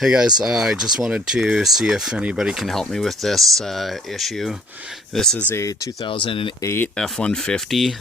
Hey guys, I just wanted to see if anybody can help me with this issue. This is a 2008 F150,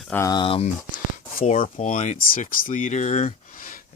4.6 liter,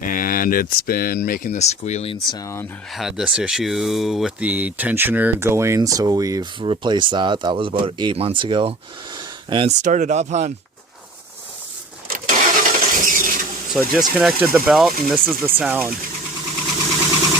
and it's been making this squealing sound. Had this issue with the tensioner going, so we've replaced that. That was about 8 months ago. And started up, hon. So I disconnected the belt, and this is the sound.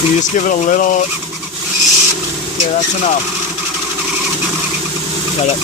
You just give it a little, yeah, that's enough. Got it.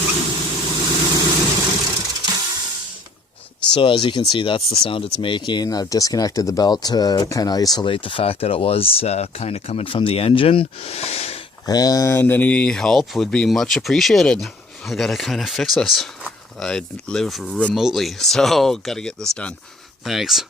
So as you can see, that's the sound it's making. I've disconnected the belt to kind of isolate the fact that it was kind of coming from the engine. And any help would be much appreciated. I gotta kind of fix this. I live remotely, so gotta get this done. Thanks.